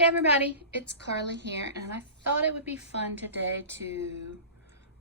Hey everybody, it's Carly here, and I thought it would be fun today to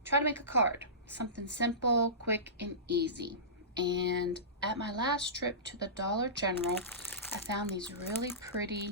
try to make a card. Something simple, quick, and easy. And at my last trip to the Dollar General, I found these really pretty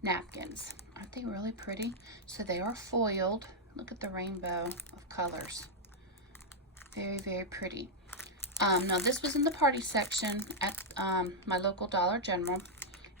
napkins. Aren't they really pretty? So they are foiled. Look at the rainbow of colors. Very, very pretty. Now this was in the party section at my local Dollar General,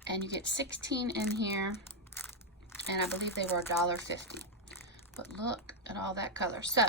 and you get 16 in here. And I believe they were $1.50. But look at all that color. So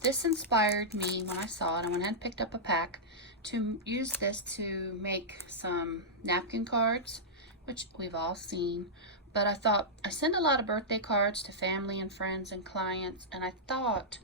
this inspired me when I saw it. I went ahead and picked up a pack to use this to make some napkin cards, which we've all seen. But I thought, I send a lot of birthday cards to family and friends and clients, and I thought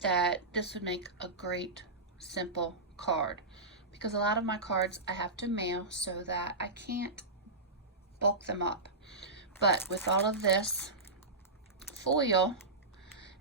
that this would make a great simple card, because a lot of my cards I have to mail so that I can't bulk them up. But with all of this foil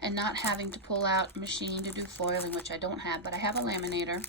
and not having to pull out a machine to do foiling, which I don't have, but I have a laminator,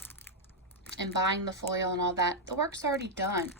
and buying the foil and all that, the work's already done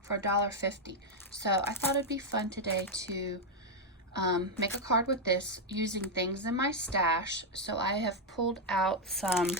for $1.50. So I thought it'd be fun today to make a card with this using things in my stash. So I have pulled out some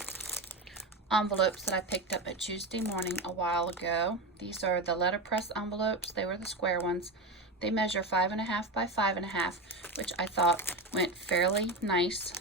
envelopes that I picked up at Tuesday morning a while ago. These are the letterpress envelopes. They were the square ones. They measure 5.5 by 5.5, which I thought went fairly nice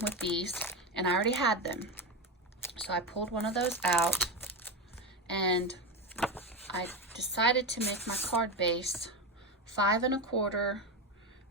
with these, and I already had them. So I pulled one of those out, and I decided to make my card base 5.25.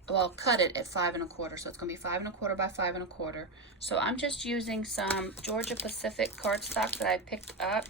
Well, cut it at 5.25, so it's going to be 5.25 by 5.25. So I'm just using some Georgia Pacific cardstock that I picked up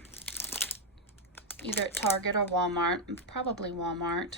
either at Target or Walmart, probably Walmart.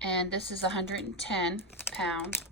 And this is 110 pound,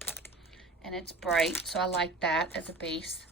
and it's bright, so I like that as a base.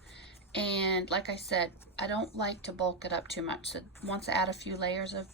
And like I said, I don't like to bulk it up too much. So once I add a few layers of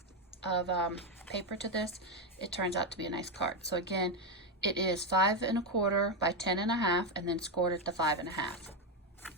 paper to this, it turns out to be a nice card. So again, it is 5.25 by 10.5, and then scored at the 5.5.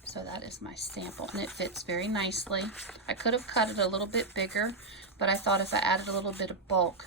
So that is my sample, and it fits very nicely. I could have cut it a little bit bigger, but I thought if I added a little bit of bulk,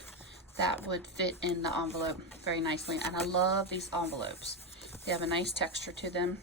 that would fit in the envelope very nicely. And I love these envelopes. They have a nice texture to them,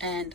and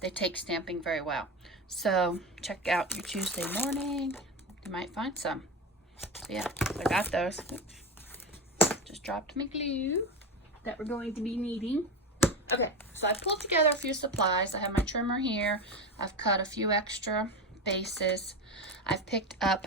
they take stamping very well. So check out your Tuesday morning. You might find some. So yeah, I got those. Just dropped my glue that we're going to be needing. Okay, so I pulled together a few supplies. I have my trimmer here. I've cut a few extra bases. I've picked out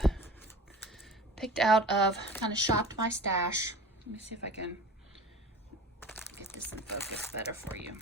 of, kind of shopped my stash. Let me see if I can get this in focus better for you.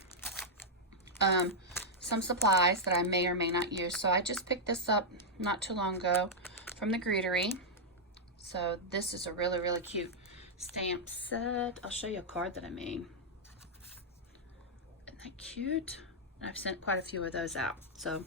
Some supplies that I may or may not use. So I just picked this up not too long ago from the greetery. So this is a really, really cute stamp set. I'll show you a card that I made. Isn't that cute? And I've sent quite a few of those out. So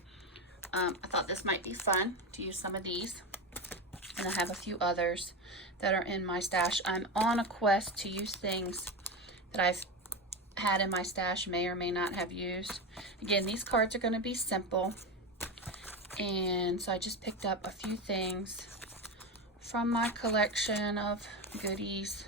I thought this might be fun to use some of these. And I have a few others that are in my stash. I'm on a quest to use things that I've had in my stash, may or may not have used. Again, these cards are going to be simple. And so I just picked up a few things from my collection of goodies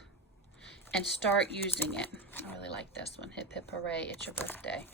and start using it. I really like this one. Hip hip hooray, it's your birthday.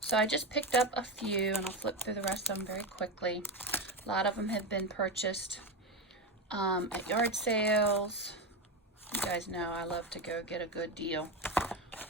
So I just picked up a few, and I'll flip through the rest of them very quickly. A lot of them have been purchased at yard sales. You guys know I love to go get a good deal.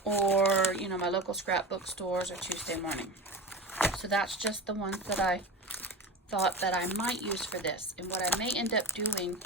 Or, you know, my local scrapbook stores or Tuesday morning. So that's just the ones that I thought that I might use for this. And what I may end up doing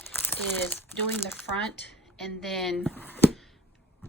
is doing the front and then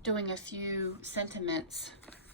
doing a few sentiments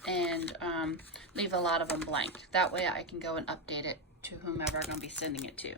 and leave a lot of them blank. That way I can go and update it to whomever I'm going to be sending it to.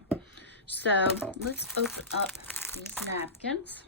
So let's open up these napkins.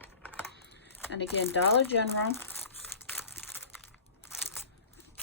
And again, Dollar General.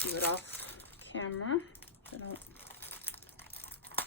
Do it off camera.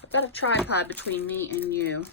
I've got a tripod between me and you,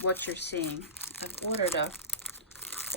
what you're seeing. I've ordered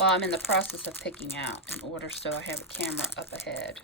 I'm in the process of picking out an order, so I have a camera up ahead.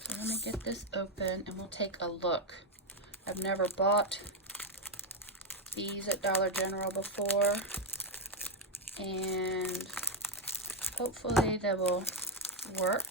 So let me get this open and we'll take a look. I've never bought these at Dollar General before, and hopefully they will work?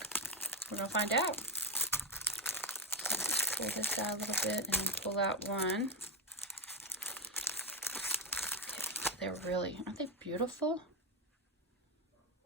We're going to find out. So just pull this out a little bit and then pull out one. Okay, they're really, aren't they beautiful?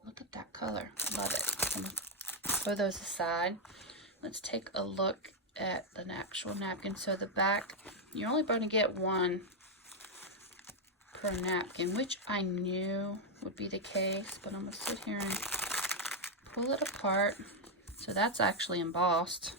Look at that color. Love it. I'm going to throw those aside. Let's take a look at the actual napkin. So the back, you're only going to get one per napkin, which I knew would be the case, but I'm going to sit here and pull it apart. So that's actually embossed.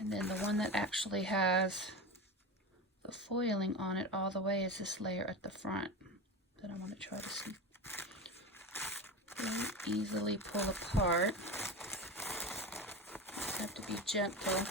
And then the one that actually has the foiling on it all the way is this layer at the front that I want to try to see. Very easily pull apart. Just have to be gentle.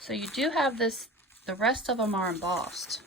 So you do have this, the rest of them are embossed.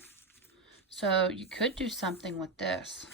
So you could do something with this.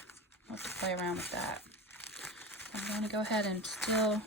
I'll have to play around with that. I'm going to go ahead and still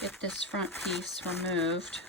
get this front piece removed.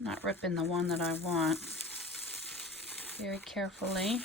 Not ripping the one that I want. Very carefully.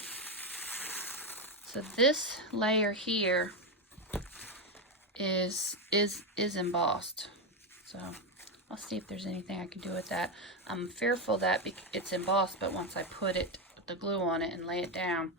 So this layer here is embossed. So I'll see if there's anything I can do with that. I'm fearful that it's embossed, but once I put it, the glue on it and lay it down,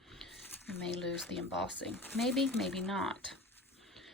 I may lose the embossing. Maybe, maybe not.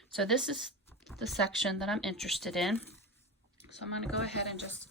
So this is the section that I'm interested in. So I'm going to go ahead and just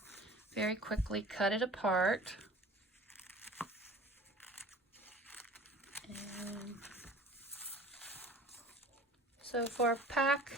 very quickly cut it apart. And so for a pack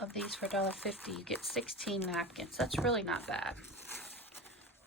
of these for $1.50, you get 16 napkins. That's really not bad.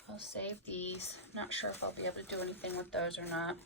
I'll save these. Not sure if I'll be able to do anything with those or not.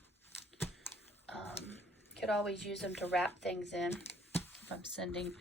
Could always use them to wrap things in if I'm sending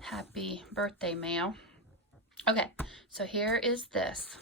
happy birthday mail. Okay, so here is this.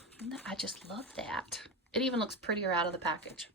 I just love that. It even looks prettier out of the package.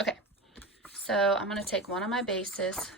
Okay, so I'm going to take one of my bases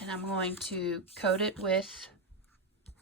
and I'm going to coat it with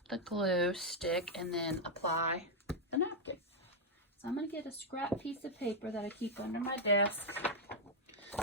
the glue stick and then apply the napkin. So I'm going to get a scrap piece of paper that I keep under my desk.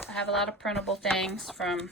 I have a lot of printable things from,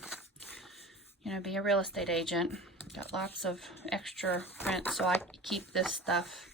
being a real estate agent. Got lots of extra prints, so I keep this stuff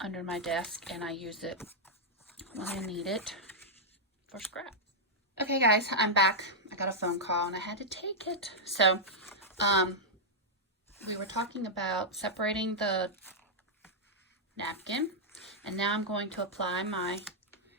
under my desk and I use it when I need it for scrap. Okay guys, I'm back. I got a phone call and I had to take it. So, we were talking about separating the napkin, and now I'm going to apply my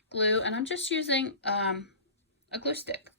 glue, and I'm just using a glue stick.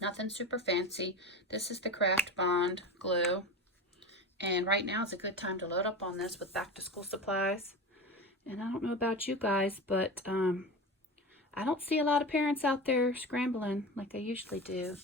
Nothing super fancy. This is the Craft Bond glue, and right now is a good time to load up on this with back to school supplies. And I don't know about you guys, but I don't see a lot of parents out there scrambling like I usually do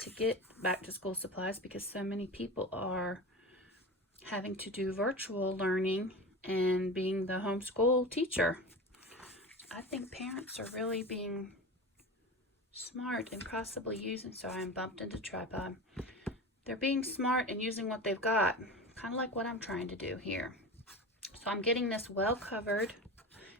to get back to school supplies because so many people are having to do virtual learning and being the homeschool teacher. I think parents are really being smart and possibly using, sorry, I'm bumped into tripod. They're being smart and using what they've got, kind of like what I'm trying to do here. So I'm getting this well covered,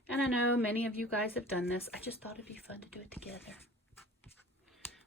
and I know many of you guys have done this. I just thought it'd be fun to do it together.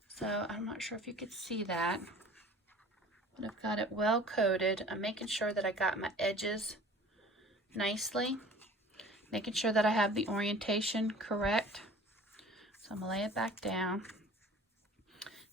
So I'm not sure if you could see that, but I've got it well coated. I'm making sure that I got my edges nicely, making sure that I have the orientation correct. So I'm gonna lay it back down.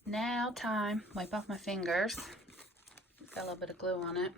Now wipe off my fingers. Got a little bit of glue on it.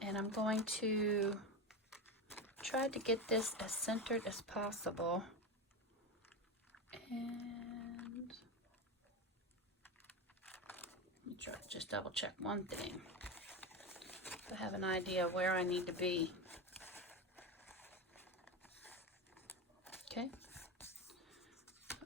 And I'm going to try to get this as centered as possible. And let me try to just double check one thing. So I have an idea of where I need to be. Okay.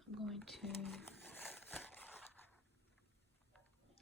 I'm going to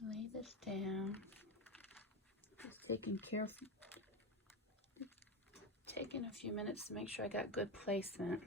lay this down. Just taking a few minutes to make sure I got good placement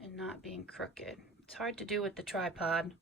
and not being crooked. It's hard to do with the tripod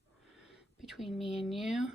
between me and you,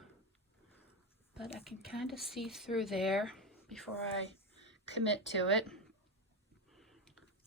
but I can kind of see through there before I commit to it.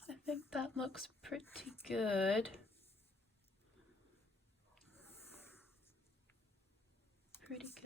I think that looks pretty good.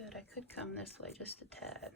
good. I could come this way just a tad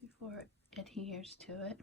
before it adheres to it.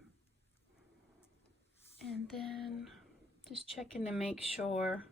And then just checking to make sure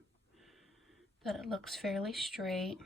that it looks fairly straight.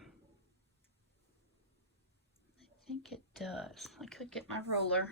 I think it does. I could get my roller.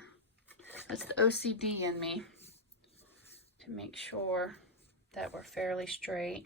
That's the OCD in me, to make sure that we're fairly straight.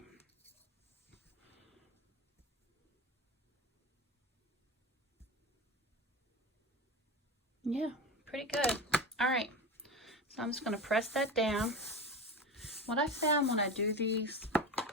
Yeah, pretty good. All right, so I'm just going to press that down. What I found when I do these,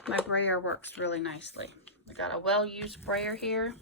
my brayer works really nicely. We got a well-used brayer here,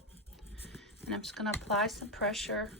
and I'm just going to apply some pressure,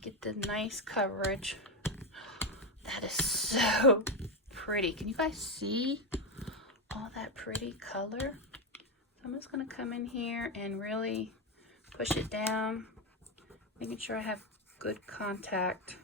get the nice coverage. That is so pretty. Can you guys see all that pretty color? So I'm just going to come in here and really push it down, making sure I have good contact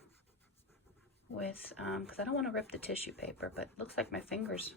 with, because I don't want to rip the tissue paper, but it looks like my finger's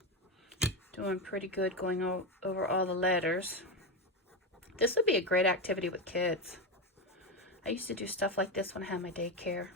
doing pretty good going over all the letters. This would be a great activity with kids. I used to do stuff like this when I had my daycare.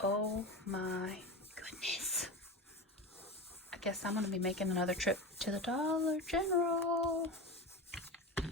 Oh my goodness. I guess I'm going to be making another trip to the Dollar General. Do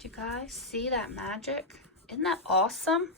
you guys see that magic? Isn't that awesome?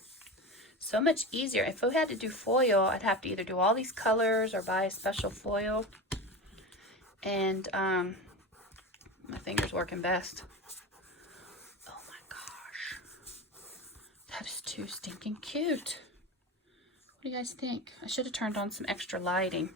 So much easier. If I had to do foil, I'd have to either do all these colors or buy a special foil. And my finger's working best. Oh my gosh. That is too stinking cute. What do you guys think? I should have turned on some extra lighting.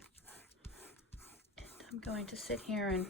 And I'm going to sit here and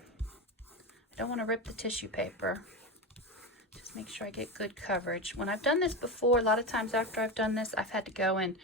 I don't want to rip the tissue paper. Just make sure I get good coverage. When I've done this before, a lot of times after I've done this, I've had to go in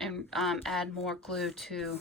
and add more glue to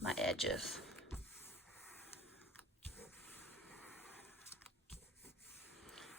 my edges.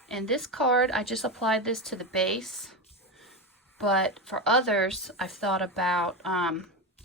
And this card, I just applied this to the base. But for others, I've thought about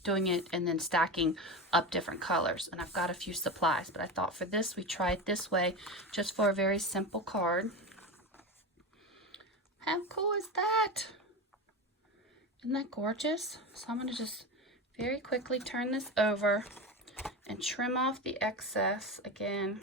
doing it and then stacking up different colors. And I've got a few supplies. But I thought for this, we try it this way, just for a very simple card. How cool is that? Isn't that gorgeous? So I'm going to just very quickly turn this over and trim off the excess. Again,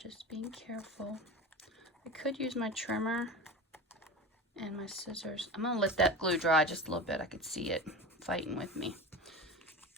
just being careful. I could use my trimmer and my scissors. I'm going to let that glue dry just a little bit. I could see it fighting with me.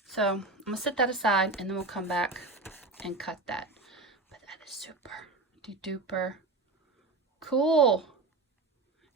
So I'm going to set that aside and then we'll come back and cut that. But that is super duper cool.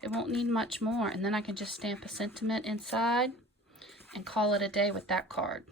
It won't need much more. And then I can just stamp a sentiment inside and call it a day with that card.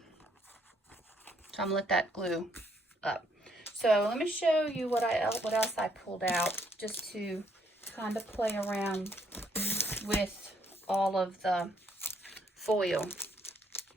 So I'm going to let that glue up. So let me show you what else I pulled out just to kind of play around with all of the foil.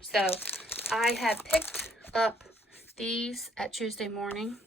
So I had picked up these at Tuesday morning,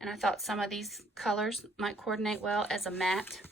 and I thought some of these colors might coordinate well as a matte.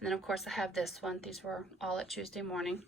And then of course I have this one. These were all at Tuesday morning.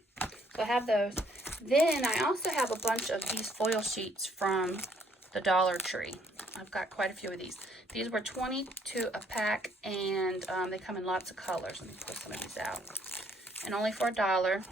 So I have those. Then I also have a bunch of these foil sheets from the Dollar Tree. I've got quite a few of these. These were 22 a pack, and they come in lots of colors. Let me pull some of these out. And only for $1.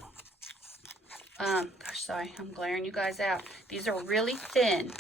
Gosh, sorry, I'm glaring you guys out. These are really thin,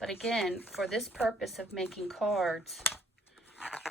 but again, for this purpose of making cards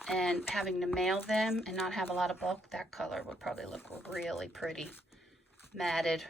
and having to mail them and not have a lot of bulk, that color would probably look really pretty matted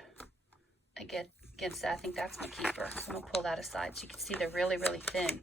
against that. I think that's my keeper. So I'm going to pull that aside so you can see they're really, really thin.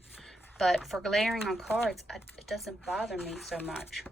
But for layering on cards, it doesn't bother me so much.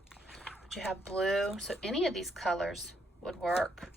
But you have blue, so any of these colors would work.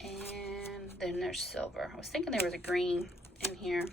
And then there's silver. I was thinking there was a green in here.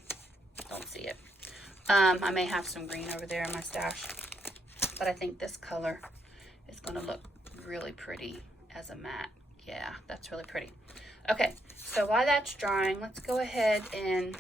Don't see it. I may have some green over there in my stash. But I think this color is going to look really pretty as a matte. Yeah, that's really pretty. Okay, so while that's drying, let's go ahead and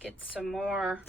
get some more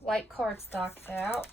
white cardstock out.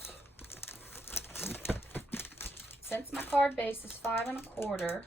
Since my card base is 5 1/4,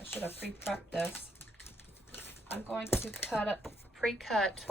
I should have pre-prepped this. I'm going to pre-cut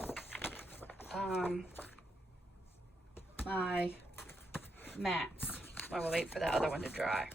my mats while we wait for the other one to dry.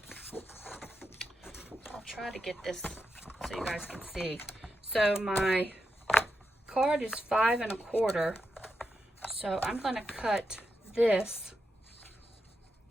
I'll try to get this so you guys can see. So my card is 5 1/4. So I'm going to cut this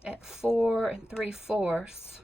at 4 3/4.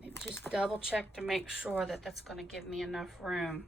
Maybe just double check to make sure that that's going to give me enough room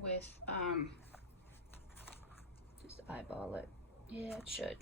with, just eyeball it. Yeah, it should.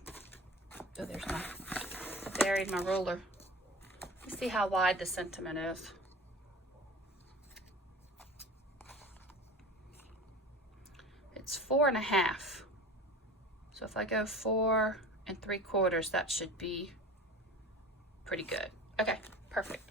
Oh, there's my, I buried my ruler. Let's see how wide the sentiment is. It's 4 1/2. So if I go 4 3/4, that should be pretty good. Okay, perfect.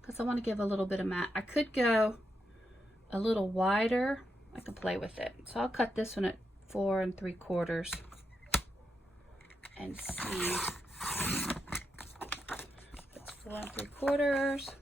Because I want to give a little bit of mat. I could go a little wider. I can play with it. So I'll cut this one at 4 3/4 and see. It's 4 3/4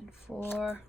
and 4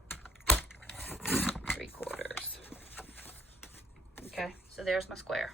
3/4. Okay, so there's my square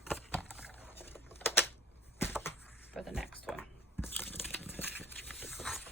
for the next one.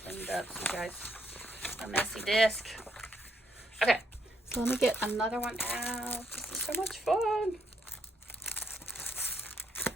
Cleaned up, so you guys, a messy disc. Okay, so let me get another one out. This is so much fun.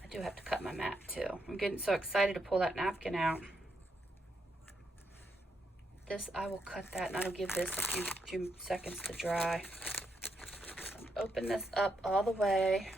I do have to cut my mat too. I'm getting so excited to pull that napkin out. This, I will cut that and I'll give this a few seconds to dry. Open this up all the way.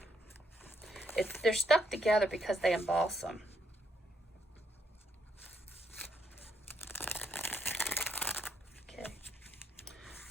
They're stuck together because they emboss them. Okay.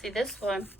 See, this one,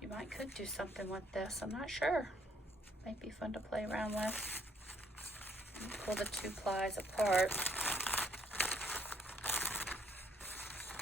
you could do something with this. I'm not sure. Might be fun to play around with. Pull the 2 plies apart.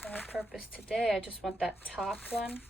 For our purpose today, I just want that top one.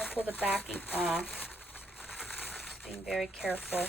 I'll pull the backing off. Just being very careful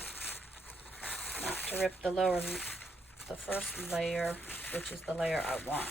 not to rip the first layer, which is the layer I want.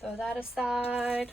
Throw that aside.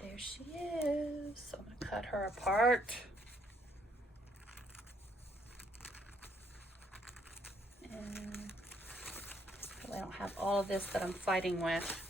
There she is. So I'm going to cut her apart. And I don't have all of this that I'm fighting with.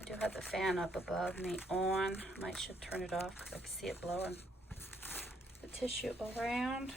I do have the fan up above me on. I should turn it off because I can see it blowing the tissue around.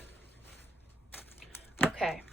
Okay,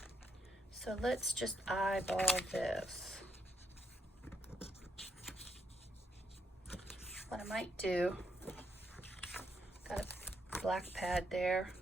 so let's just eyeball this. What I might do, got a black pad there,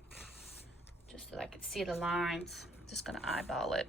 just so that I can see the lines. I'm just gonna eyeball it.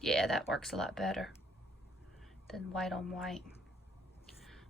Yeah, that works a lot better than white on white.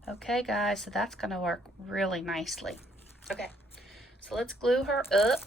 Okay guys, so that's gonna work really nicely. Okay, so let's glue her up.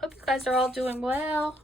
Hope you guys are all doing well.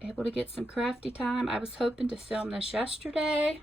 Able to get some crafty time. I was hoping to film this yesterday,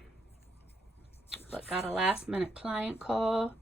but got a last minute client call.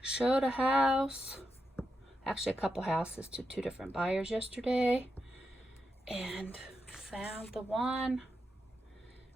Showed a house, actually a couple houses to 2 different buyers yesterday, and found the one,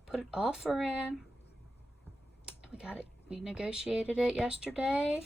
put an offer in. We got it, we negotiated it yesterday,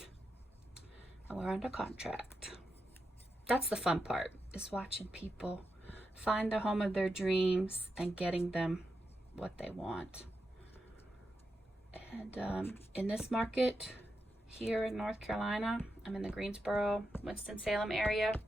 and we're under contract. That's the fun part, is watching people find the home of their dreams and getting them what they want. And in this market here in North Carolina, I'm in the Greensboro, Winston-Salem area.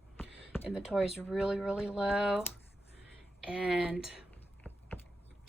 Inventory is really, really low, and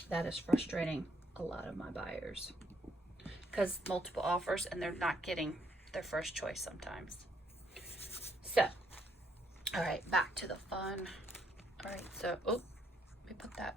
that is frustrating a lot of my buyers because multiple offers and they're not getting their first choice sometimes. So, all right, back to the fun. All right, so, oh, let me put that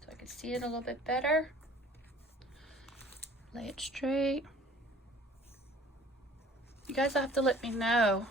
so I can see it a little bit better. Lay it straight. You guys have to let me know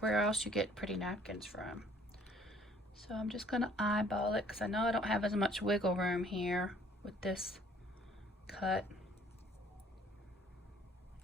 where else you get pretty napkins from. So I'm just gonna eyeball it because I know I don't have as much wiggle room here with this cut.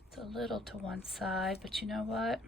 It's a little to one side, but you know what?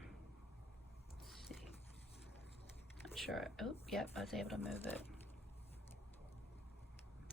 Let's see. Not sure. Oh, yep, I was able to move it.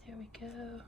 There we go.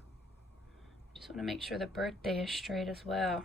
Just want to make sure the birthday is straight as well.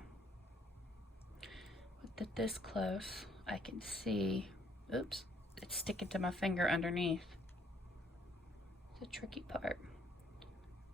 With it this close, I can see, oops, it's sticking to my finger underneath. It's a tricky part.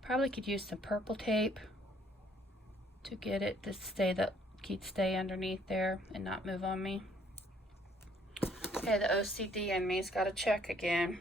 Probably could use some purple tape to get it to stay underneath there and not move on me. Okay, the OCD in me's got to check again.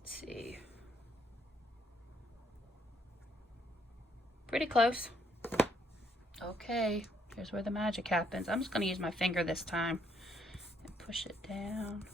Let's see. Pretty close. Okay, here's where the magic happens. I'm just going to use my finger this time and push it down.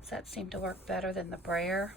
Does that seem to work better than the brayer?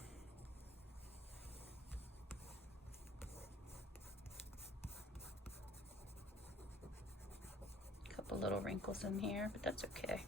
A couple little wrinkles in here, but that's okay.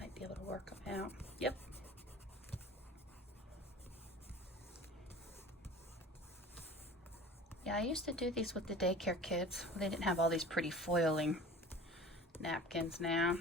Might be able to work them out. Yep. Yeah, I used to do these with the daycare kids. They didn't have all these pretty foiling napkins now.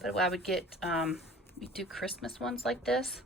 But I would get, we do Christmas ones like this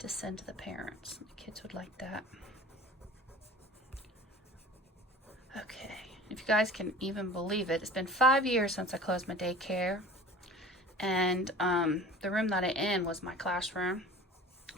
to send to the parents. The kids would like that. Okay, if you guys can even believe it, it's been 5 years since I closed my daycare. And the room that I'm in was my classroom.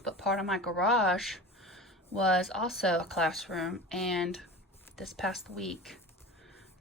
But part of my garage was also a classroom, and this past week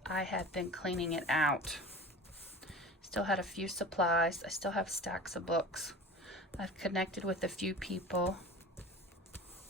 I had been cleaning it out. Still had a few supplies. I still have stacks of books. I've connected with a few people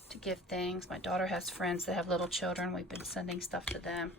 to give things. My daughter has friends that have little children. We've been sending stuff to them,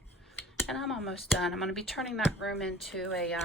and I'm almost done. I'm going to be turning that room into a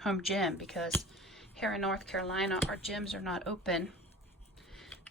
home gym, because here in North Carolina our gyms are not open.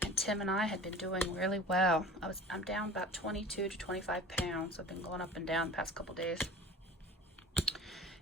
And Tim and I had been doing really well. I'm down about 22 to 25 pounds. I've been going up and down the past couple days.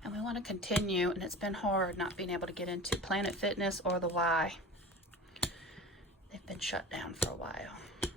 And we want to continue, and it's been hard not being able to get into Planet Fitness or the Y. They've been shut down for a while.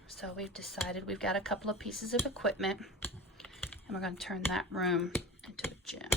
So we've decided we've got a couple of pieces of equipment, and we're going to turn that room into a gym.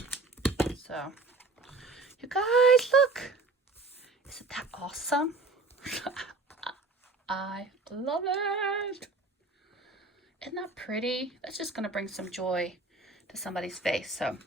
So, you guys, look. Isn't that awesome? I love it. Isn't that pretty? That's just going to bring some joy to somebody's face. So I'm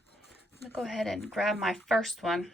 going to go ahead and grab my first one.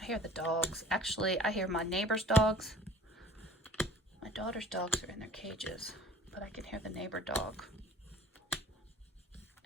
I hear the dogs. Actually, I hear my neighbor's dogs. My daughter's dogs are in their cages, but I can hear the neighbor dog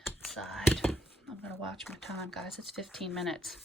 outside. I'm going to watch my time, guys. It's 15 minutes.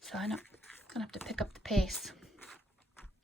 So I know I'm going to have to pick up the pace.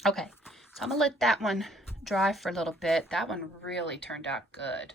Okay. So I'm going to let that one dry for a little bit. That one really turned out good.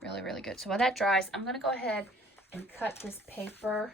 Really, really good. So while that dries, I'm going to go ahead and cut this paper.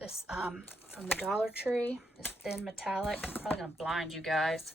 This from the Dollar Tree. This thin metallic. I'm probably going to blind you guys.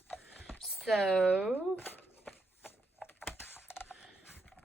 So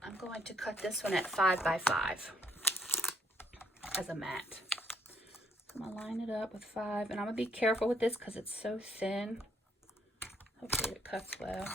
I'm going to cut this one at 5 by 5 as a mat. I'm going to line it up with 5, and I'm going to be careful with this because it's so thin. Hopefully it cuts well.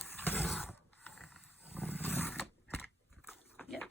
Yep.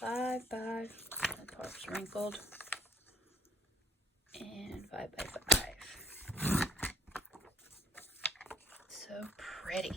5 by, that part's wrinkled. And 5 by 5. So pretty.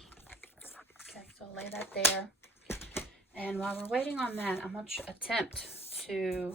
Okay, so I'll lay that there. And while we're waiting on that, I'm going to attempt to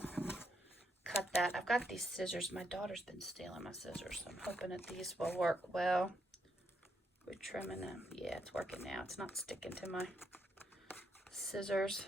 cut that. I've got these scissors. My daughter's been stealing my scissors, so I'm hoping that these will work well. We're trimming them. Yeah, it's working now. It's not sticking to my scissors.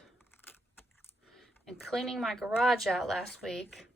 And cleaning my garage out last week,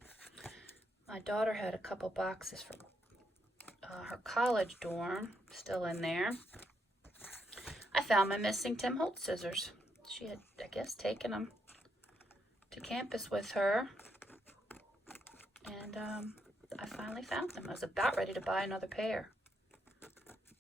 my daughter had a couple boxes from her college dorm still in there. I found my missing Tim Holtz scissors. She had, I guess, taken them to campus with her. And I finally found them. I was about ready to buy another pair.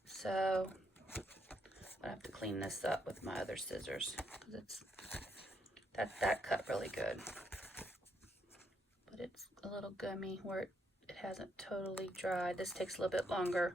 So I'm gonna have to clean this up with my other scissors, because that cut really good. But it's a little gummy where it hasn't totally dried. This takes a little bit longer.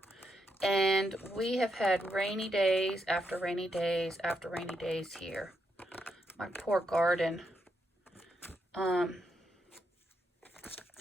And we have had rainy days after rainy days after rainy days here. My poor garden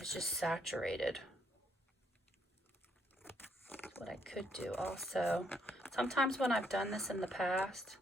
is just saturated. That's could do also, sometimes when I've done this in the past,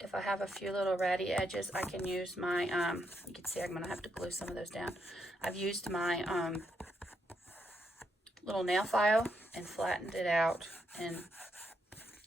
if I have a few little ratty edges, I can use my, you can see I'm going to have to glue some of those down. I've used my little nail file and flattened it out and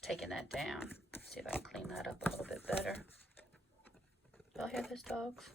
taken that down. See if I can clean that up a little bit better. Do y'all hear those dogs?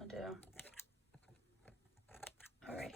I do. Alright,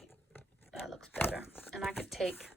that looks better. And I could take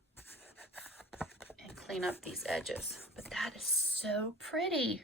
and clean up these edges. But that is so pretty.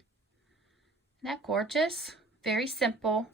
Isn't that gorgeous? Very simple.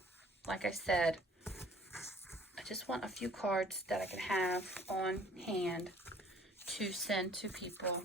Like I said, I just want a few cards that I can have on hand to send to people.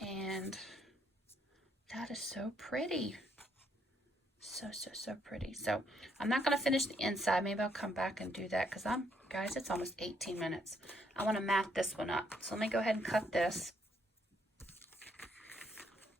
And that is so pretty. So pretty. So I'm not going to finish the inside. Maybe I'll come back and do that because guys, it's almost 18 minutes. I want to mat this one up. So let me go ahead and cut this.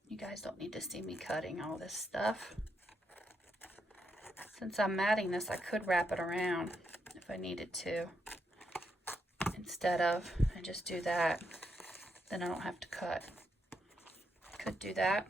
You guys don't need to see me cutting all this stuff. Since I'm matting this, I could wrap it around if I needed to. Instead of, and just do that. Then I don't have to cut. Could do that.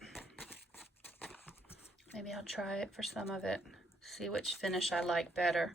Maybe I'll try it for some of it. See which finish I like better.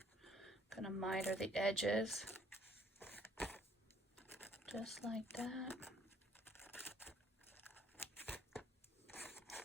Gonna miter the edges. Just like that.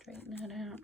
Straighten that out.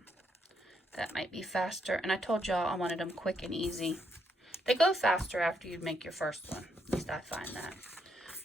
That might be faster. And I told y'all I wanted them quick and easy. They go faster after you make your first one. At least I find that.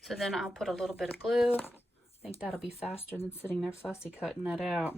So then I'll put a little bit of glue. I think that'll be faster than sitting there fussy cutting that out.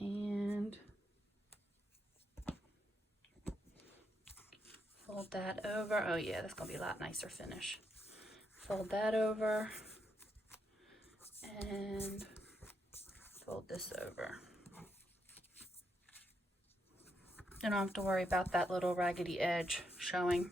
And fold that over. Oh yeah, that's going to be a lot nicer finish. Fold that over. And fold this over. Then I don't have to worry about that little raggedy edge showing.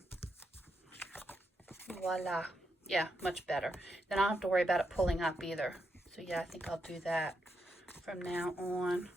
Voila. Yeah, much better. Then I don't have to worry about it pulling up either. So yeah, I think I'll do that from now on.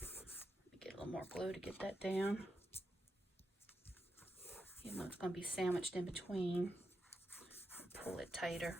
Let me get a little more glue to get that down. Even though it's going to be sandwiched in between. Pull it tighter.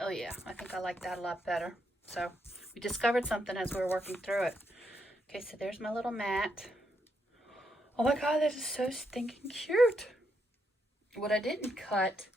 Oh yeah, I think I like that a lot better. So we discovered something as we were working through it. Okay, so there's my little mat. Oh my God, this is so stinking cute. What I didn't cut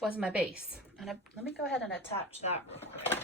was my base. And let me go ahead and attach that real quick.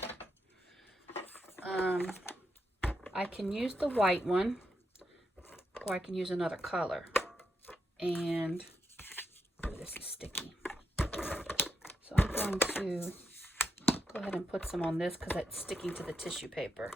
I can use the white one, or I can use another color. And ooh, this is sticky. So I'm going to go ahead and put some on this because it's sticking to the tissue paper.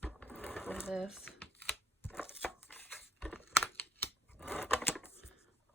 For this.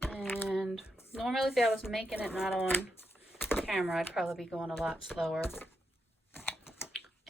And normally if I was making it not on camera, I'd probably be going a lot slower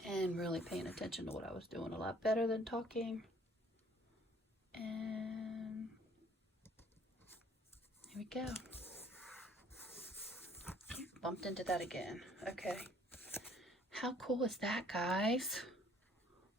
and really paying attention to what I was doing a lot better than talking. And here we go. Bumped into that again. Okay. How cool is that, guys?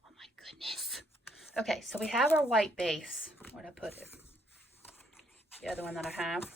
Oh my goodness. Okay, so we have our white base. Where'd I put it? The other one that I have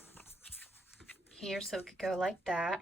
here, so it could go like that.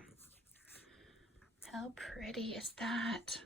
How pretty is that?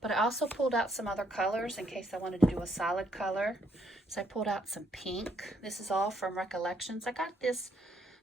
But I also pulled out some other colors in case I wanted to do a solid color. So I pulled out some pink. This is all from Recollections. I got this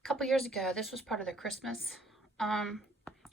a couple years ago. This was part of the Christmas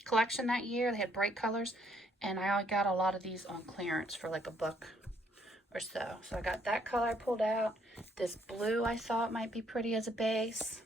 collection that year. They had bright colors, and I got a lot of these on clearance for like $1 or so. So I got that color I pulled out. This blue I thought might be pretty as a base.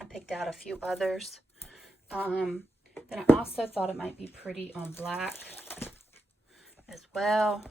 I picked out a few others. Then I also thought it might be pretty on black as well,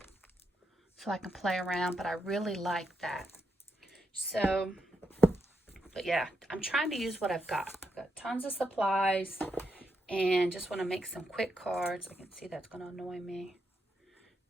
so I can play around, but I really like that. So, but yeah, I'm trying to use what I've got. I've got tons of supplies and just want to make some quick cards. I can see that's going to annoy me,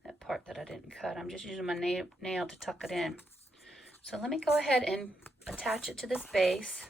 that part that I didn't cut. I'm just using my nail to tuck it in. So let me go ahead and attach it to this base,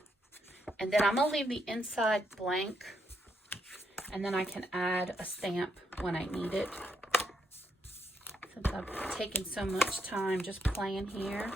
and then I'm going to leave the inside blank, and then I can add a stamp when I need it. Since I've taken so much time just playing here,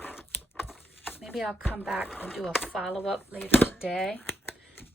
maybe I'll come back and do a follow-up later today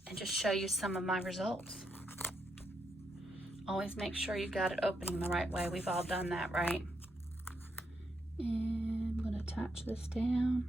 and just show you some of my results. Always make sure you got it opening the right way. We've all done that, right? And I'm going to attach this down.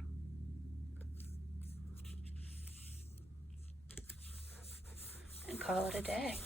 And call it a day.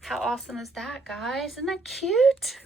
How awesome is that, guys? Isn't that cute?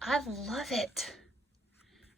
I love it.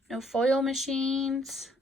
No foil machines.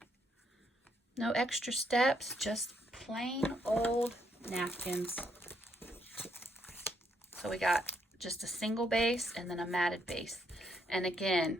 No extra steps. Just plain old napkins. So we got just a single base and then a matted base. And again,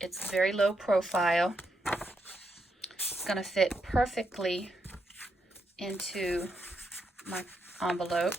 it's very low profile. It's going to fit perfectly into my envelope.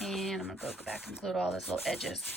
And I'm going to go back and glue all those little edges.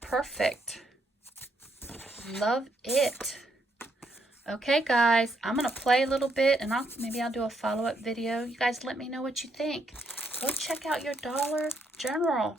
Perfect. Love it. Okay, guys, I'm going to play a little bit, and maybe I'll do a follow-up video. You guys let me know what you think. Go check out your Dollar General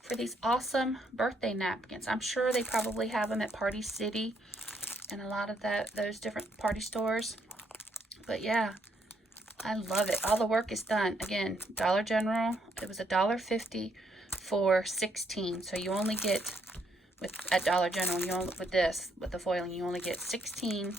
for these awesome birthday napkins. I'm sure they probably have them at Party City and a lot of those different party stores. But yeah, I love it. All the work is done. Again, Dollar General, it was $1.50 for 16. So you only get, at Dollar General, with the foiling, you only get 16.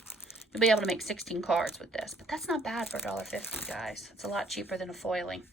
You'll be able to make 16 cards with this. But that's not bad for $1.50, guys. It's a lot cheaper than a foiling.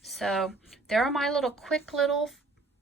So there are my little quick little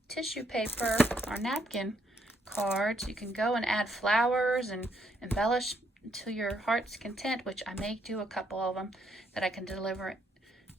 tissue paper or napkin cards. You can go and add flowers and embellish to your heart's content, which I may do a couple of them that I can deliver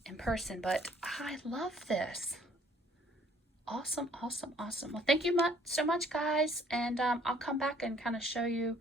in person. But I love this. Awesome, awesome, awesome. Well, thank you so much, guys. And I'll come back and kind of show you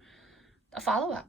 a follow-up.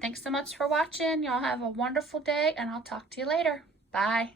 Thanks so much for watching. Y'all have a wonderful day, and I'll talk to you later. Bye.